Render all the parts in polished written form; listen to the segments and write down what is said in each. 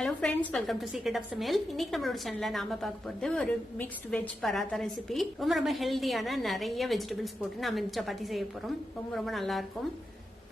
Hello friends, welcome to secret of சமையல். இன்னைக்கு நம்மளோட சேனல்ல நாம பார்க்க போறது ஒரு மிக்ஸ்ட் வெஜ் பராத்தா ரெசிபி. ரொம்ப ஹெல்தியான நிறைய வெஜிடபிள்ஸ் போட்டு நாம இந்த சப்பாத்தி செய்ய போறோம். ரொம்ப நல்லா இருக்கும்.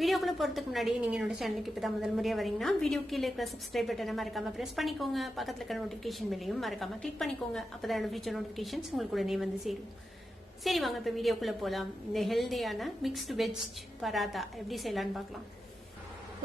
வீடியோக்குள்ள போறதுக்கு முன்னாடி நீங்க என்னோட சேனலுக்கு இப்பதான் முதல் முறையா வரீங்கன்னா வீடியோ கீழே இருக்கிற சப்ஸ்கிரைப் பட்டனை மறக்காம பிரஸ் பண்ணிக்கோங்க. பக்கத்துல இருக்கிற நோட்டிபிகேஷன் பெல்லையும் மறக்காம கிளிக் பண்ணிக்கோங்க. அப்பதான் ஃபியூச்சர் நோட்டிபிகேஷன்ஸ் உங்களுக்கு உடனே வந்து சேரும். சரி, வாங்க இப்ப வீடியோக்குள்ள போலாம். இந்த ஹெல்தியான மிக்ஸ்ட் வெஜ் பராத்தா எப்படி செய்யலாம்னு பார்க்கலாம்.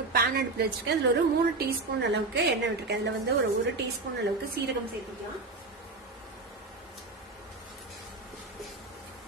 ஒரு பேன் அடுப்புல வச்சிருக்கேன். அதுல ஒரு 3 டீஸ்பூன் அளவுக்கு எண்ணெய் விட்டுருக்கேன். இதுல வந்து ஒரு 1 டீஸ்பூன் அளவுக்கு சீரகம் சேர்த்துக்கலாம்.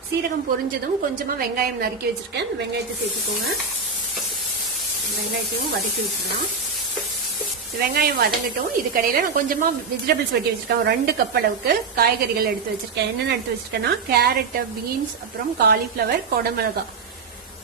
சீரகம் பொரிஞ்சதும் கொஞ்சமா வெங்காயம் நறுக்கி வச்சிருக்கேன். வெங்காயத்தை சேர்த்துக்கோங்க. வெங்காயத்தையும் வதக்கி வச்சிடலாம். வெங்காயம் வதங்கட்டும். இதுக்கடையில நான் கொஞ்சமா வெஜிடபிள்ஸ் வெட்டி வச்சிருக்கேன். ஒரு 2 கப் அளவுக்கு காய்கறிகள் எடுத்து வச்சிருக்கேன். என்னென்ன எடுத்து வச்சிருக்கேன்னா கேரட், பீன்ஸ், அப்புறம் காலிஃபிளவர், கொடமிளகாய்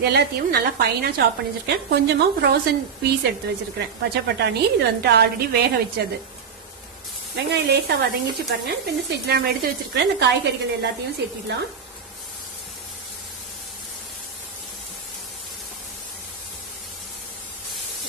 எல்லாத்தையும் நல்லா ஃபைனா சாப் பண்ணி வச்சிருக்கேன். கொஞ்சமா ஃப்ரோசன் பீஸ் எடுத்து வச்சிருக்கேன். பச்சை பட்டாணி, இது வந்துட்டு ஆல்ரெடி வேக வச்சது. வெங்காயம் லேசா வதங்கிச்சு பாருங்க. இந்த ஸ்டேஜ்ல நம்ம எடுத்து வச்சிருக்கிற இந்த காய்கறிகள் எல்லாத்தையும் சேர்த்திடலாம்.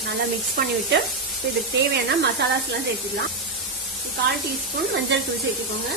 நல்லா மிக்ஸ் பண்ணி விட்டு இதுக்கு தேவையான மசாலாஸ் எல்லாம் சேர்த்திடலாம். 1/4 டீஸ்பூன் மஞ்சள் தூள் சேர்த்துக்கோங்க.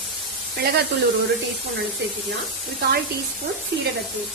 மிளகாத்தூள் ஒரு 1 டீஸ்பூன் அளவு சேர்த்துக்கலாம். 1/4 டீஸ்பூன் சீரகத்தூள்.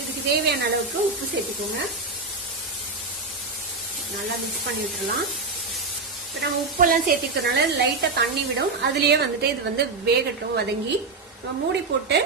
இதுக்கு தேவையான அளவுக்கு உப்பு சேர்த்துக்கோங்க. நல்லா மிக்ஸ் பண்ணி விட்டுறலாம். நம்ம உப்பெல்லாம் சேர்த்துக்கிறதுனால லைட்டா தண்ணி விடும். அதுலயே வந்துட்டு இது வந்து வேகட்டும், வதங்கி மூடி போட்டு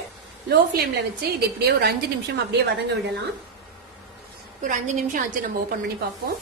லோ ஃபிளேம்ல வச்சு இது இப்படியே ஒரு 5 நிமிஷம் அப்படியே வதங்க விடலாம். ஒரு 5 நிமிஷம் ஆச்சு. நம்ம ஓபன் பண்ணி பார்ப்போம்.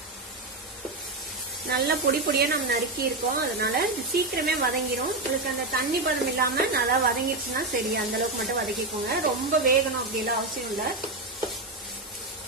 நல்லா பொடியா நம்ம நறுக்கி இருக்கோம். அதனால சீக்கிரமே வதங்கிடும். இதுக்கு அந்த தண்ணி பதம் இல்லாம நல்லா வதங்கிடுச்சுன்னா சரி, அந்த அளவுக்கு மட்டும் வதக்கிக்கோங்க. ரொம்ப வேகணும் அப்படியெல்லாம் அவசியம் இல்லை.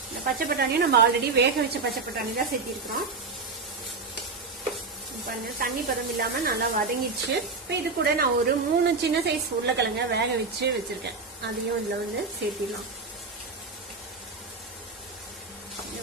இந்த பச்சை பட்டாணியும் நம்ம ஆல்ரெடி வேக வச்ச பச்சை பட்டாணி தான் சேர்த்திருக்கிறோம். தண்ணி பதம் இல்லாம நல்லா வதங்கிடுச்சு. இப்ப இது கூட நான் ஒரு 3 சின்ன சைஸ் உருளைக்கிழங்க வேக வச்சு வச்சிருக்கேன். அதையும் இதுல வந்து சேர்த்திடலாம்.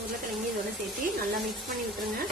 உருளைக்கிழங்கு இதோட சேர்த்து நல்லா மிக்ஸ் பண்ணி விட்டுருங்க.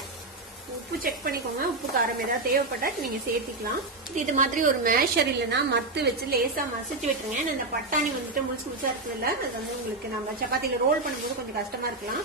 உப்பு செக் பண்ணிக்கோங்க. உப்பு காரம் ஏதாவது தேவைப்பட்டா நீங்க சேர்த்திக்கலாம். இது மாதிரி ஒரு மேஷர் இல்லைன்னா மத்து வச்சு லேசா மசிச்சு விட்டுருங்க. இந்த பட்டாணி வந்துட்டு முழுசா இருக்குது இல்ல, அது வந்து உங்களுக்கு நம்ம சப்பாத்தியில ரோல் பண்ணும்போது கொஞ்சம் கஷ்டமா இருக்கலாம்.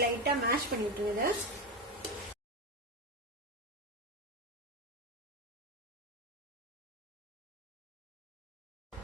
லைட்டா மேஷ் பண்ணி விட்டுருங்க.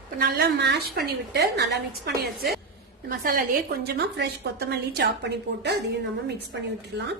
இப்ப நல்லா மேஷ் பண்ணி விட்டு நல்லா மிக்ஸ் பண்ணியாச்சு. மசாலாலேயே கொஞ்சமா ஃப்ரெஷ் கொத்தமல்லி சாப் பண்ணி போட்டு அதையும் நம்ம மிக்ஸ் பண்ணி விட்டுடலாம்.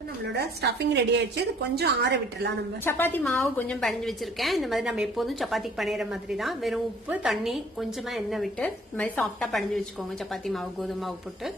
நம்மளோட ஸ்டஃபிங் ரெடி ஆயிடுச்சு. இது கொஞ்சம் ஆற விட்டுறலாம். நம்ம சப்பாத்தி மாவு கொஞ்சம் பிணைஞ்சு வச்சிருக்கேன். இந்த மாதிரி நம்ம எப்போதும் சப்பாத்திக்கு பணையிற மாதிரி தான். வெறும் உப்பு, தண்ணி, கொஞ்சமா எண்ணெய் விட்டு இந்த மாதிரி சாஃப்டா பிணைஞ்சு வச்சுக்கோங்க. சப்பாத்தி மாவு, கோதுமை மாவு போட்டு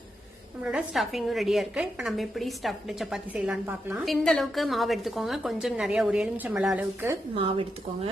நம்மளோட ஸ்டஃபிங்கும் ரெடியா இருக்கு. இப்ப நம்ம எப்படி ஸ்டஃப்டு சப்பாத்தி செய்யலாம்னு பார்க்கலாம். இந்த அளவுக்கு மாவு எடுத்துக்கோங்க. கொஞ்சம் நிறைய ஒரு எலுமிச்சம்பழம் அளவுக்கு மாவு எடுத்துக்கோங்க.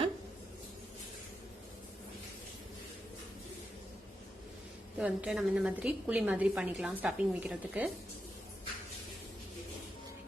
இது வந்துட்டு நம்ம இந்த மாதிரி குழி மாதிரி பண்ணிக்கலாம் ஸ்டஃபிங் வைக்கிறதுக்கு.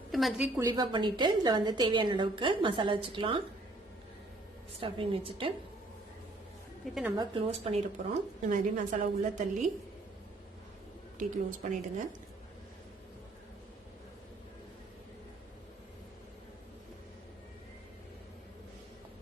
இது மாதிரி குழிவா பண்ணிட்டு இதுல வந்து தேவையான அளவுக்கு மசாலா வச்சுக்கலாம். ஸ்டஃபிங் வச்சுட்டு இதை நம்ம க்ளோஸ் பண்ணிட போறோம். இந்த மாதிரி மசாலா உள்ள தள்ளி இப்படி க்ளோஸ் பண்ணிடுங்க.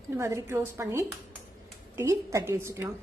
இந்த மாதிரி க்ளோஸ் பண்ணி இப்படி தட்டி வச்சுக்கலாம்.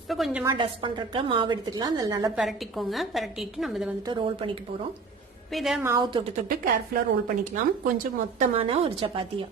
இப்போ கொஞ்சமா டஸ்ட் பண்றதுக்கு மாவு எடுத்துக்கலாம். அதில் நல்லா பரட்டிக்கோங்க. பரட்டிட்டு நம்ம இதை வந்துட்டு ரோல் பண்ணிக்க போறோம். இப்போ இதை மாவு தொட்டு கேர்ஃபுல்லா ரோல் பண்ணிக்கலாம். கொஞ்சம் மொத்தமான ஒரு சப்பாத்தியா.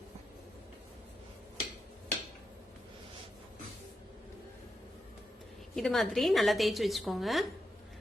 இது மாதிரி நல்லா தேய்ச்சி வச்சுக்கோங்க.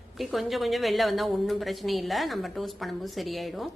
இப்படி கொஞ்சம் வெளில வந்தா ஒன்றும் பிரச்சனை இல்லை. நம்ம டோஸ்ட் பண்ணும்போது சரியாயிடும்.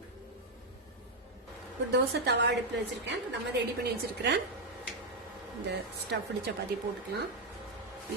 ஒரு தோசை தவா அடுப்புல வச்சிருக்கேன். நம்ம ரெடி பண்ணி வச்சிருக்கிறேன். இந்த ஸ்டஃப்டு சப்பாத்தி போட்டுக்கலாம்.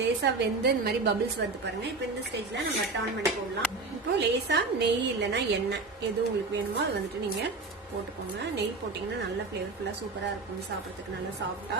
லேசா வெந்து இந்த மாதிரி பபிள்ஸ் வருது பாருங்க. இப்போ இந்த ஸ்டேஜ்ல நம்ம டர்ன் பண்ணி போடலாம். இப்போ லேசா நெய் இல்லைன்னா எண்ணெய் எது உங்களுக்கு வேணுமோ அது வந்துட்டு நீங்க போட்டுக்கோங்க. நெய் போட்டீங்கன்னா நல்ல ஃபிளேவர்ஃபுல்லா சூப்பரா இருக்கும். சாப்பிட்றதுக்கு நல்லா சாஃப்டா.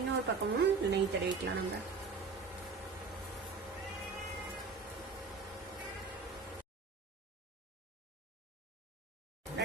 இன்னொரு பக்கமும் நெய் தடவிக்கலாம். நம்ம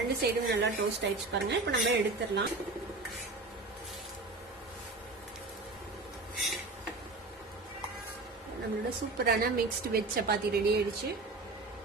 ரெண்டு சைடும் நல்லா டோஸ்ட் ஆயிடுச்சு பாருங்க. இப்போ நம்ம எடுத்துடலாம். நம்மளோட சூப்பரான மிக்ஸ்டு வெஜ் சப்பாத்தி ரெடி ஆயிடுச்சு.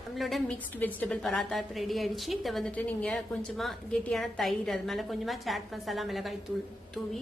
நம்மளோட மிக்ஸ்டு வெஜிடபிள் பராத்தா இப்போ ரெடி ஆயிடுச்சு. இதை வந்துட்டு நீங்க கொஞ்சமா கெட்டியான தயிர், அது மேல கொஞ்சமா சாட் மசாலா, மிளகாய் தூள் தூவி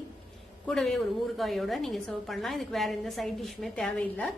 கூடவே ஒரு ஊறுகாயோட நீங்க சர்வ் பண்ணலாம். இதுக்கு வேற எந்த சைட் டிஷ்மே தேவையில்லை.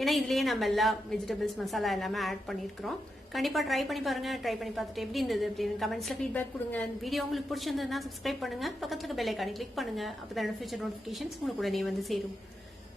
ஏன்னா இதுலயே நம்ம எல்லா வெஜிடபிள்ஸ் மசாலா எல்லாமே ஆட் பண்ணிருக்கிறோம். கண்டிப்பா ட்ரை பண்ணி பாருங்க. ட்ரை பண்ணி பார்த்துட்டு எப்படி இருந்தது அப்படின்னு கமெண்ட்ஸ்ல ஃபீட்பேக் கொடுங்க. வீடியோ உங்களுக்கு பிடிச்சிருந்ததுன்னா சப்ஸ்கிரைப் பண்ணுங்க, பக்கத்துல பெல் ஐகானை கிளிக் பண்ணுங்க. அப்பதான் ஃபியூச்சர் நோட்டிபிகேஷன்ஸ் உங்களுக்கு உடனே வந்து சேரும்.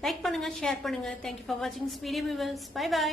லைக் பண்ணுங்க, ஷேர் பண்ணுங்க. தேங்க்யூ ஃபார் வாட்சிங் this video viewers. Bye by.